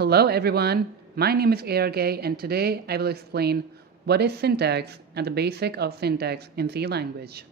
Hello everyone, my name is ARK and today I will explain what is syntax and the basic of syntax in C language.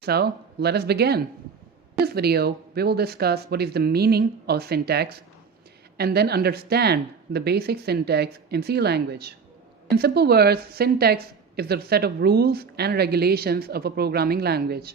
So let us begin. In this video we will discuss what is the meaning of syntax and then understand the basic syntax in C language. In simple words, syntax is the set of rules and regulations of a programming language.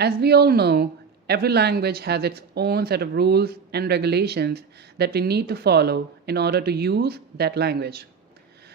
As we all know, every language has its own set of rules and regulations that we need to follow in order to use that language.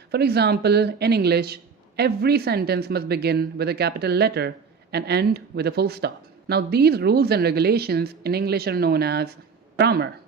For example, in English, every sentence must begin with a capital letter and end with a full stop. Now, these rules and regulations in English are known as grammar,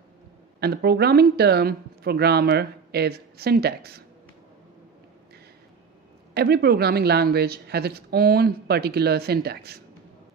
and the programming term for grammar is syntax. Every programming language has its own particular syntax,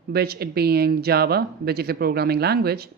which it being Java, which is a programming language,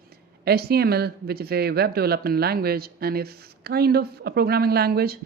HTML, which is a web development language and is kind of a programming language,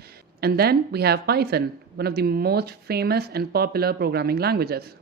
and then we have Python, one of the most famous and popular programming languages.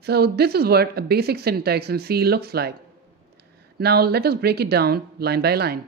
So this is what a basic syntax in C looks like. Now let us break it down line by line.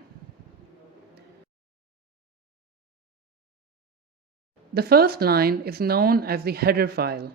The first line is known as the header file,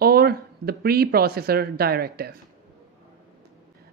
or the preprocessor directive.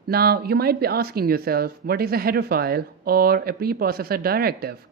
Now you might be asking yourself, what is a header file or a preprocessor directive?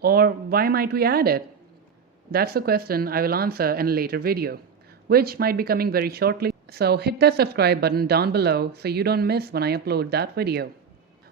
Or why might we add it? That's a question I will answer in a later video, which might be coming very shortly. So hit that subscribe button down below so you don't miss when I upload that video.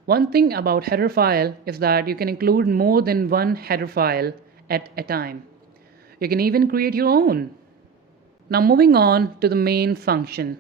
One thing about header file is that you can include more than one header file at a time. You can even create your own. Now moving on to the main function.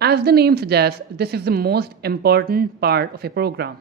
As the name suggests, this is the most important part of a program.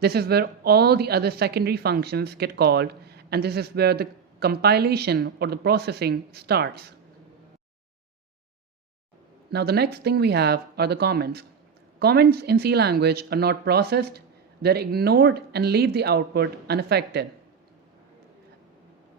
This is where all the other secondary functions get called, and this is where the compilation or the processing starts. Now the next thing we have are the comments. Comments in C language are not processed, they're ignored and leave the output unaffected.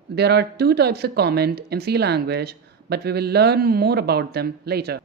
There are two types of comment in C language, but we will learn more about them later.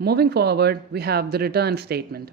Moving forward, we have the return statement.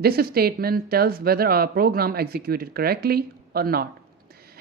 This statement tells whether our program executed correctly or not.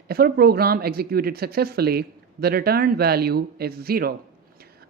If our program executed successfully, the returned value is 0.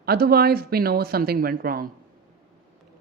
Otherwise, we know something went wrong.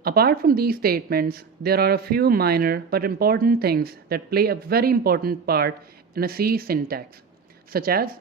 Apart from these statements, there are a few minor but important things that play a very important part in a C syntax, such as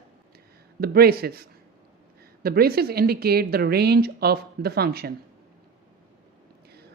the braces. The braces indicate the range of the function.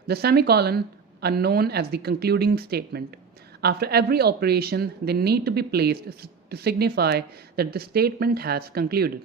The semicolon are known as the concluding statement. After every operation, they need to be placed to signify that the statement has concluded.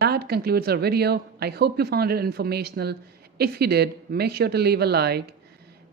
That concludes our video. I hope you found it informational. If you did, make sure to leave a like.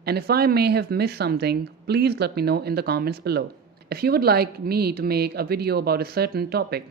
And if I may have missed something, please let me know in the comments below. If you would like me to make a video about a certain topic,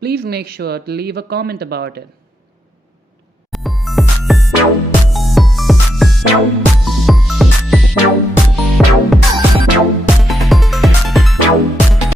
please make sure to leave a comment about it.